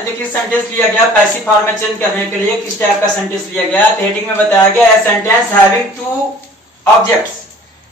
देखिए सेंटेंस लिया गया पैसिव फॉर्म में चेंज करने के लिए किस टाइप का सेंटेंस लिया गया, तो हेडिंग में बताया गया है सेंटेंस हैविंग टू ऑब्जेक्ट्स।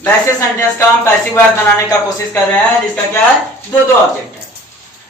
वैसे सेंटेंस का हम पैसिव वॉइस बनाने का कोशिश कर रहे हैं जिसका क्या है, दो ऑब्जेक्ट है।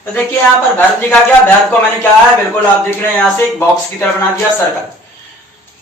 तो देखिए यहाँ पर वर्ब लिखा गया, वर्ब को मैंने क्या है बिल्कुल आप देख रहे हैं यहाँ से एक बॉक्स की तरह बना दिया सर्कल।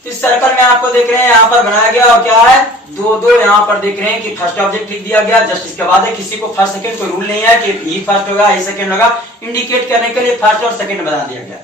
इस सर्कल में आपको देख रहे हैं यहाँ पर बनाया गया और क्या है दो यहाँ पर देख रहे हैं कि फर्स्ट ऑब्जेक्ट लिख दिया गया, जस्ट इसके बाद है किसी को फर्स्ट सेकंड कोई रूल नहीं है कि ये फर्स्ट होगा ये सेकंड होगा, इंडिकेट करने के लिए फर्स्ट और सेकंड बना दिया गया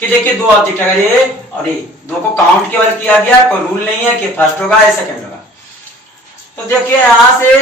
कि देखिए दो ऑब्जेक्ट अगर ये और ये दो को काउंट केवल किया गया, कोई रूल नहीं है कि फर्स्ट होगा या सेकंड होगा। तो देखिए यहाँ से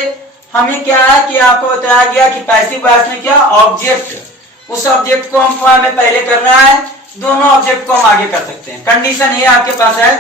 हमें क्या है कि आपको बताया गया कि पैसिव वॉइस में क्या ऑब्जेक्ट, उस ऑब्जेक्ट को हमको हमें पहले करना है, दोनों ऑब्जेक्ट को हम आगे कर सकते हैं। कंडीशन ये आपके पास है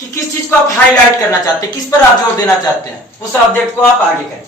कि किस चीज को आप हाईलाइट करना चाहते हैं, किस पर आप जोर देना चाहते हैं, उस ऑब्जेक्ट को आप आगे करें।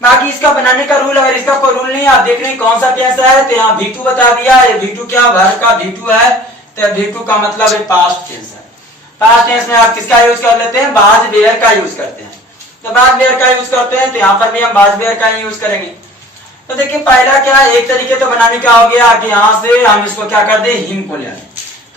बाकी इसका बनाने का रूल, अगर इसका कोई रूल नहीं, आप देख रहे हैं कौन सा कैसा है, तो यहाँ V2 बता दिया, ये V2 क्या वर्ब का V2 है, तो V2 का मतलब है पास्ट टेंस है। पास्ट टेंस में आप किसका यूज कर लेते हैं, वाज वेयर का यूज करते हैं। तो वाज वेयर का यूज करते हैं तो यहाँ पर भी हम वाज वेयर का ही यूज करेंगे। तो देखिए पहला क्या है, एक तरीके तो बनाने का हो गया कि यहाँ से हम इसको क्या कर दे, हिम को ले आए।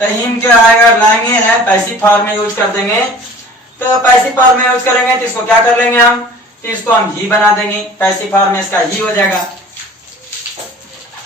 तो हिम क्या आएगा, लाएंगे है पैसिव फॉर्म में यूज कर देंगे। तो पैसिव फॉर्म में यूज करेंगे तो इसको क्या कर लेंगे हम, तो इसको हम ही बना देंगे, पैसिव फॉर्म में इसका ही हो जाएगा।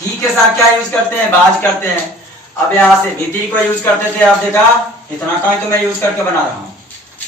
ही के साथ क्या यूज करते हैं, बाज करते हैं। अब यहाँ से V3 को यूज करते थे, आप देखा इतना का तो मैं यूज करके बना रहा हूँ,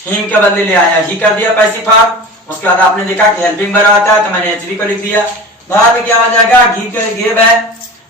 हिम के बदले ले आया ही कर दिया पैसिव फॉर्म। उसके बाद आपने देखा कि हेल्पिंग वर्ब आता है तो मैंने HV को लिख दिया। वर्ब क्या हो जाएगा, गिव है,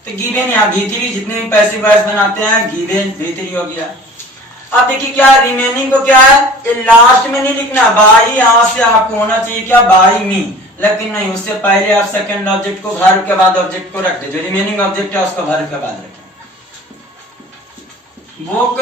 तो गिवन यहाँ V3, जितने भी पैसिव वॉइस बनाते हैं गिवन V3 हो गया। अब देखिए क्या रिमेनिंग को क्या है, ये लास्ट में नहीं लिखना, बाई यहाँ से आपको होना चाहिए क्या, बाई मी, लेकिन नहीं, उससे पहले आप सेकंड ऑब्जेक्ट को वर्ब के बाद ऑब्जेक्ट को रख दे, जो रिमेनिंग ऑब्जेक्ट है उसको वर्ब के बाद रखें। बुक,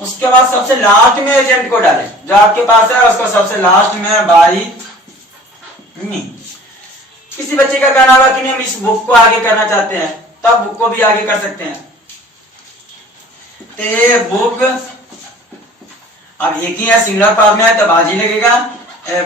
उसके बाद सबसे लास्ट में एजेंट को डालें, जो आपके पास है उसको सबसे लास्ट में बाई मी। किसी बच्चे का कहना होगा कि नहीं हम इस बुक को आगे करना चाहते हैं, तब बुक को भी आगे कर सकते हैं। ते बुक, अब एक ही है सिंगुलर फॉर्म में है तो बाजी लगेगा,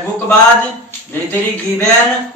बुक बाज तेरी गिवन।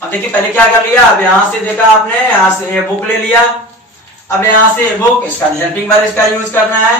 अब देखिए पहले क्या कर लिया, अब यहां से देखा आपने, यहां से बुक ले लिया, अब यहां से बुक, इसका हेल्पिंग वर्ब इसका यूज करना है,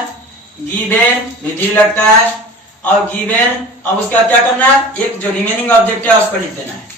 गिवन विधि लगता है, और गिवन अब उसका क्या करना है, एक जो रिमेनिंग ऑब्जेक्ट है उसको लिख देना है,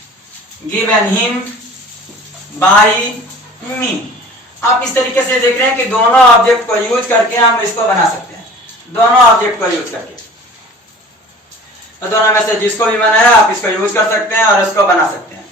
गिवन हिम बाई मी। आप इस तरीके से देख रहे हैं कि दोनों ऑब्जेक्ट को यूज करके हम इसको बना सकते हैं, दोनों ऑब्जेक्ट को यूज करके। तो दोनों में से जिसको भी मना है आप इसको यूज कर सकते हैं और इसको बना सकते हैं।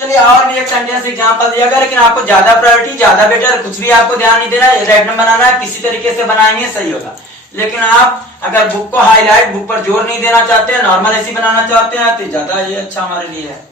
चलिए और भी एक सेंटेंस एग्जांपल दिया गया, लेकिन आपको ज्यादा प्रायोरिटी, ज्यादा बेटर कुछ भी आपको ध्यान नहीं देना है, रैंडम बनाना है, किसी तरीके से बनाएंगे सही होगा। लेकिन आप अगर बुक को हाईलाइट, बुक पर जोर नहीं देना चाहते हैं, नॉर्मल ऐसी बनाना चाहते हैं तो ज्यादा ये अच्छा हमारे लिए है।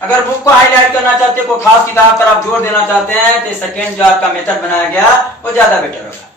अगर बुक को हाईलाइट करना चाहते हैं, कोई खास किताब पर आप जोर देना चाहते हैं, तो सेकंड जो आपका मेथड बनाया गया वो ज्यादा बेटर होगा।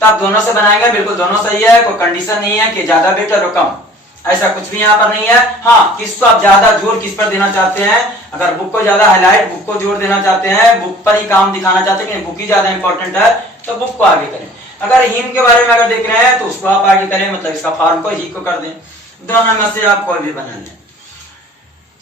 तो आप दोनों से बनाएंगे, बिल्कुल दोनों सही है, कोई कंडीशन नहीं है कि ज्यादा बेटर हो कम, ऐसा कुछ भी यहाँ पर नहीं है। हाँ, किसको आप ज्यादा जोर किस पर देना चाहते हैं, अगर बुक को ज्यादा हाईलाइट, बुक को जोर देना चाहते हैं, बुक पर ही काम दिखाना चाहते हैं कि बुक ही ज्यादा इंपॉर्टेंट है, तो बुक को आगे करें। अगर हिम के बारे में अगर देख रहे हैं तो उसको आप आगे करें, मतलब इसका फॉर्म को ही को कर दें। दोनों में से आप कोई भी बना लें।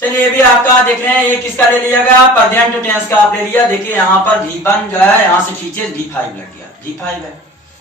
चलिए ये भी आपका देख रहे हैं, ये किसका ले लिया गया, प्रेजेंट टेंस का आप ले लिया। देखिए यहाँ पर V1 जो है, यहाँ से पीछे V5 लग गया, V5 है,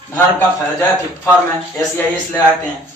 वर्ब का जो है फिफ्थ फॉर्म है, S या S ले आते हैं।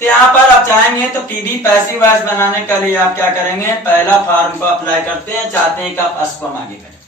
तो यहाँ पर आप चाहेंगे तो PV पैसिव वॉइस बनाने के लिए आप क्या करेंगे, पहला फॉर्म को अप्लाई करते हैं, चाहते हैं कि आप अस को हम आगे करें,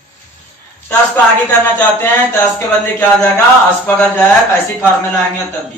तो अस को आगे करना चाहते हैं तो अस के बदले क्या आ जाएगा, अस को अगर जो है पैसिव फॉर्म में लाएंगे तब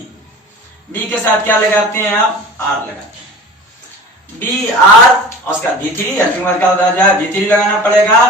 B के साथ क्या लगाते हैं आप, R लगाते हैं, B R, और उसका V3 हेल्पिंग वर्ब का हो जाए, V3 लगाना पड़ेगा,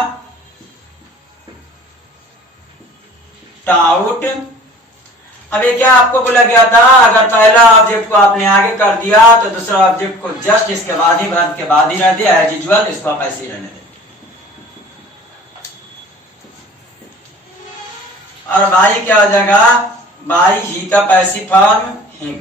टाउट। अब ये क्या आपको बोला गया था, अगर पहला ऑब्जेक्ट को आपने आगे कर दिया तो दूसरा ऑब्जेक्ट को जस्ट इसके बाद ही, वर्ब के बाद ही रह दिया एज यूजुअल, इसको आप ऐसे ही रहने दें। और बाई क्या हो जाएगा, बाई ही का पैसिव फॉर्म हिम।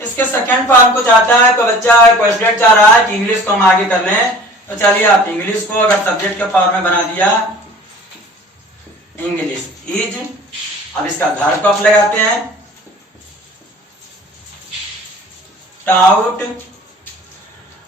इसके सेकंड फॉर्म को चाहता है कोई बच्चा, कोई स्टूडेंट चाह रहा है कि इंग्लिश को हम आगे कर लें, तो चलिए आप इंग्लिश को अगर सब्जेक्ट के फॉर्म में बना दिया, इंग्लिश इज, अब इसका वर्ब को आप लगाते हैं, टाउट।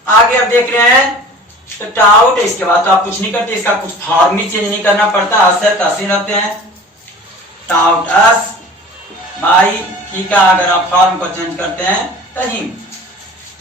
आगे अब देख रहे हैं तो टाउट, इसके बाद तो आप कुछ नहीं करते, इसका कुछ फॉर्म भी चेंज नहीं करना पड़ता, असर तसी रहते हैं। टाउट अस बाई ही का अगर आप फॉर्म को चेंज करते हैं तो हिम।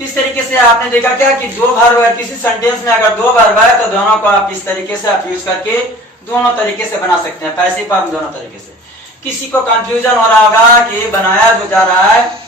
इस तरीके से आपने देखा क्या कि दो वर्ब है, किसी सेंटेंस में अगर दो वर्ब है तो दोनों को आप इस तरीके से आप यूज करके दोनों तरीके से बना सकते हैं, पैसिव फॉर्म दोनों तरीके से। किसी को कंफ्यूजन हो रहा होगा कि बनाया जो जा रहा है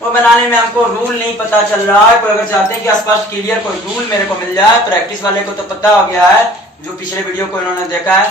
वो बनाने में हमको रूल नहीं पता चल रहा है, कोई अगर चाहते हैं कि स्पष्ट क्लियर कोई रूल मेरे को मिल जाए, प्रैक्टिस वाले को तो पता हो गया है जो पिछले वीडियो को इन्होंने देखा है,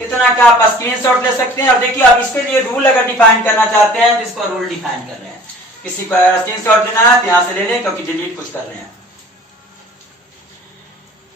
इतना क्या आप स्क्रीनशॉट ले सकते हैं। और देखिए अब इसके लिए रूल अगर डिफाइन करना चाहते हैं तो इसको रूल डिफाइन कर रहे हैं। किसी को स्क्रीनशॉट लेना है तो यहाँ से ले लें क्योंकि डिलीट कुछ कर रहे हैं।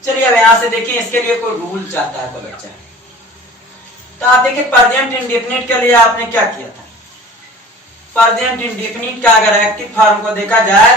चलिए अब यहाँ से देखिए इसके लिए कोई रूल चाहता है कोई बच्चा, तो आप देखिए प्रेजेंट इंडेफिनिट के लिए आपने क्या किया था। प्रेजेंट इंडेफिनिट का अगर एक्टिव फॉर्म को देखा जाए,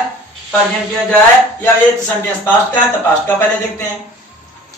प्रेजेंट किया जाए या ये सेंटेंस पास्ट का है तो पास्ट का पहले देखते हैं।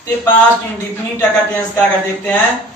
तो पास्ट इंडेफिनिट का टेंस का अगर देखते हैं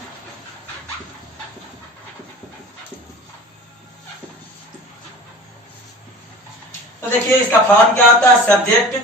तो देखिए इसका फॉर्म क्या होता है, सब्जेक्ट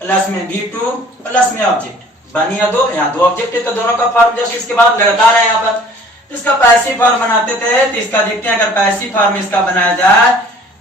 प्लस में V2 प्लस में ऑब्जेक्ट, बनी या दो, यहाँ दो ऑब्जेक्ट है तो दोनों का फॉर्म जस्ट इसके बाद लगातार है यहाँ पर। इसका पैसिव फॉर्म बनाते थे तो इसका देखते हैं अगर पैसिव फॉर्म इसका बनाया जाए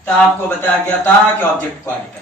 तो आपको बताया गया था कि ऑब्जेक्ट को आर्टिकल,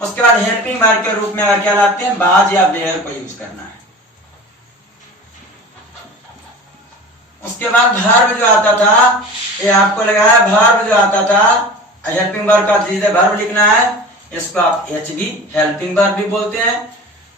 उसके बाद हेल्पिंग वर्ब के रूप में अगर क्या लाते हैं, बाज या बेयर को यूज करना है। उसके बाद वर्ब जो आता था ये आपको लगाया, वर्ब जो आता था हेल्पिंग वर्ब का सीधे वर्ब लिखना है, इसको आप HV हेल्पिंग वर्ब भी बोलते हैं।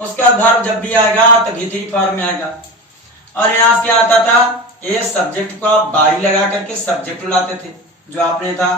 उसके बाद वर्ब जब भी आएगा तो V3 फॉर्म में आएगा। और यहाँ से क्या आता था, ये सब्जेक्ट को आप बाई लगा करके सब्जेक्ट लाते थे जो आपने था।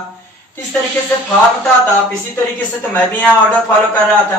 इस तरीके से फॉर्म था, तो आप इसी तरीके से, तो मैं भी यहाँ ऑर्डर फॉलो कर रहा था।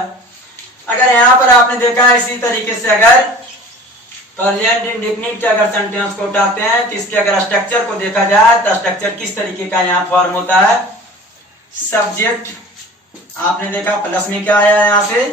अगर यहाँ पर आपने देखा है इसी तरीके से अगर प्रेजेंट इंडेफिनिट के अगर सेंटेंस को उठाते हैं तो इसके अगर स्ट्रक्चर को देखा जाए तो स्ट्रक्चर किस तरीके का यहाँ फॉर्म होता है, सब्जेक्ट आपने देखा प्लस में क्या आया यहाँ से,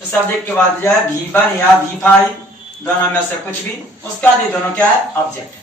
तो सब्जेक्ट के बाद जाए V1 या V5 दोनों में से कुछ भी, उसका भी दोनों क्या है, ऑब्जेक्ट है।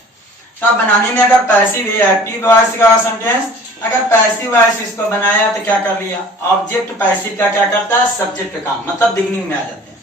तो बनाने में अगर पैसिव एक्टिव वॉइस का सेंटेंस, अगर पैसिव वॉइस इसको बनाया तो क्या कर लिया, ऑब्जेक्ट पैसिव का क्या करता है, सब्जेक्ट का काम, मतलब बिगिनिंग में आ जाते हैं।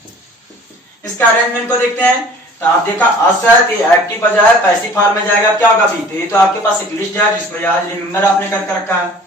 इसका अरेंजमेंट को देखते हैं तो आप देखा असर एक्टिव पर जाए पैसिव फॉर्म में जाएगा, क्या होगा भी, तो ये तो आपके पास एक लिस्ट है जिसको याद रिमेंबर आपने करके रखा है।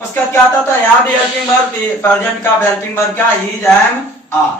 उसका क्या आता था, यहाँ भी हेल्पिंग वर्ब, प्रेजेंट का हेल्पिंग वर्ब क्या, is am are,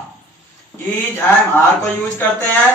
is am are को यूज करते हैं।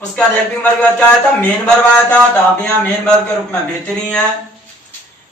उसका हेल्पिंग वर्ब क्या आया था, मेन वर्ब आया था, तो आप यहाँ मेन वर्ब के रूप में बेहतरीन है।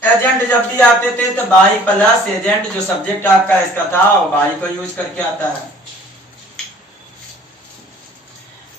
एजेंट जब भी आते थे तो बाई प्लस एजेंट, जो सब्जेक्ट आपका इसका था वो बाई को यूज करके आता है।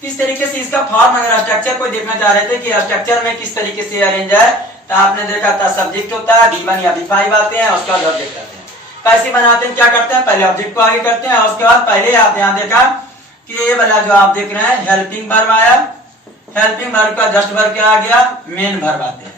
इस तरीके से इसका फॉर्म अगर स्ट्रक्चर को देखना चाह रहे थे कि स्ट्रक्चर में किस तरीके से अरेंज है, तो आपने देखा था सब्जेक्ट होता है, V1 या V5 आते हैं, उसके बाद ऑब्जेक्ट आते हैं। कैसे बनाते हैं, क्या करते हैं, पहले ऑब्जेक्ट को आगे करते हैं, उसके बाद पहले आप यहाँ देखा कि ये वाला जो आप देख रहे हैं हेल्पिंग वर्ब आया, हेल्पिंग वर्ब का जस्ट वर्ब क्या आ गया, मेन वर्ब आते हैं।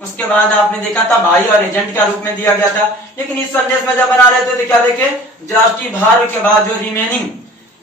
उसके बाद आपने देखा था बाई और एजेंट का रूप में दिया गया था, लेकिन इस संदेश में जब बना रहे थे तो क्या देखे, जस्ट वर्ब के बाद जो रिमेनिंग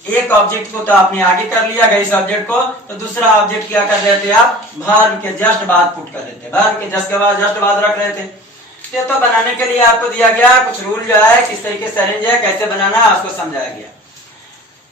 एक ऑब्जेक्ट को तो आपने आगे कर लिया गया इस ऑब्जेक्ट को, तो दूसरा ऑब्जेक्ट क्या कर रहे थे आप, वर्ब के जस्ट बाद पुट कर रहे थे, वर्ब के जस्ट के बाद जस्ट बाद रख रहे थे। तो बनाने के लिए आपको दिया गया कुछ रूल जो है, किस तरीके से अरेंज है, कैसे बनाना है, उसको समझाया गया।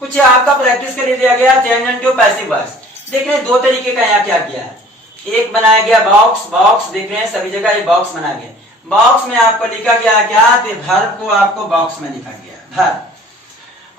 कुछ आपका प्रैक्टिस के लिए दिया गया चेंज इनटू पैसिव वॉइस। देख रहे हैं दो तरीके का यहाँ क्या किया है, एक बनाया गया बॉक्स, बॉक्स देख रहे हैं सभी जगह ये बॉक्स बनाया गया, बॉक्स में आपको लिखा गया क्या, वर्ब को आपको बॉक्स में लिखा गया वर्ब,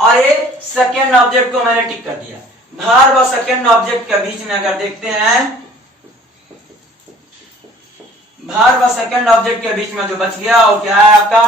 और एक सेकेंड ऑब्जेक्ट को मैंने टिक कर दिया। वर्ब और सेकेंड ऑब्जेक्ट के बीच में अगर देखते हैं, वर्ब और सेकेंड ऑब्जेक्ट के बीच में जो बच गया वो क्या है आपका,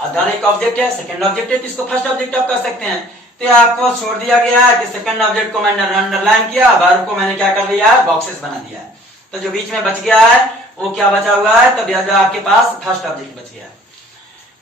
अदर एक ऑब्जेक्ट है, सेकेंड ऑब्जेक्ट है, तो इसको फर्स्ट ऑब्जेक्ट आप कर सकते हैं। तो आपको छोड़ दिया गया है कि सेकेंड ऑब्जेक्ट को मैंने अंडरलाइन किया, वर्ब को मैंने क्या कर लिया है, बॉक्सेस बना दिया है, तो जो बीच में बच गया है वो क्या बचा हुआ है, तब जो आपके पास फर्स्ट ऑब्जेक्ट बच गया है।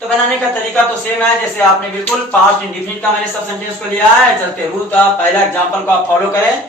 तो बनाने का तरीका तो सेम है, जैसे आपने बिल्कुल पास्ट इंडेफिनिट का मैंने सब सेंटेंस को लिया है, चलते रूल का पहला एग्जांपल को आप फॉलो करें।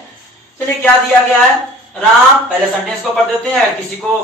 चलिए क्या दिया गया है, राम, पहले सेंटेंस को पढ़ देते हैं, किसी को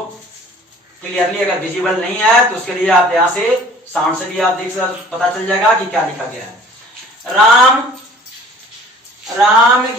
क्लियरली अगर विजिबल नहीं है तो उसके लिए आप यहाँ से साउंड से भी आप देख पता चल जाएगा कि क्या लिखा गया है। Ram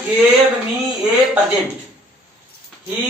gave me a present, he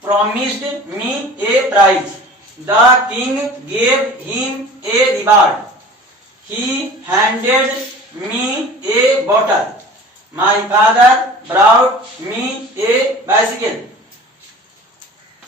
promised me a prize, the king gave him a reward, he handed me a bottle. My father brought me a bicycle.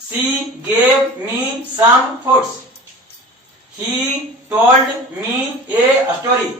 She gave me some fruits. He told me a story.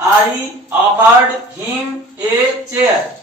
I offered him a chair.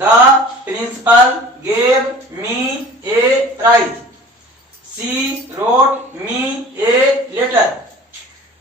The principal gave me a prize. She wrote me a letter.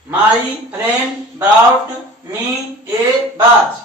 My friend brought me a watch.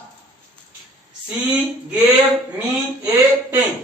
She gave me a pen.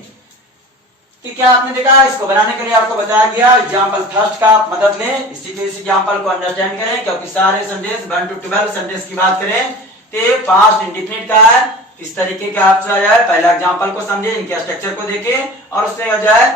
तो क्या आपने देखा, इसको बनाने के लिए आपको बताया गया एग्जाम्पल फर्स्ट का आप मदद लें, इसी के इस एग्जाम्पल को अंडरस्टैंड करें, क्योंकि सारे सेंटेंस 1 to 12 सेंटेंस की बात करें तो पास्ट इंडेफिनिट का है। इस तरीके के आप जो है पहला एग्जाम्पल को समझे, इनके स्ट्रक्चर को देखें और उससे जो है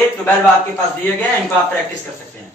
1 to 12 आपके पास दिए गए, इनको आप प्रैक्टिस कर सकते हैं।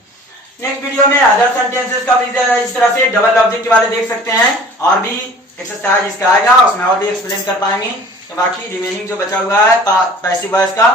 नेक्स्ट वीडियो में अदर सेंटेंसेस का भी इस तरह से डबल ऑब्जेक्ट वाले देख सकते हैं, और भी एक्सरसाइज इसका आएगा, उसमें और भी एक्सप्लेन कर पाएंगे। तो बाकी रिमेनिंग जो बचा हुआ है पैसिव वॉइस का,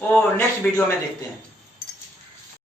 वो नेक्स्ट वीडियो में देखते हैं।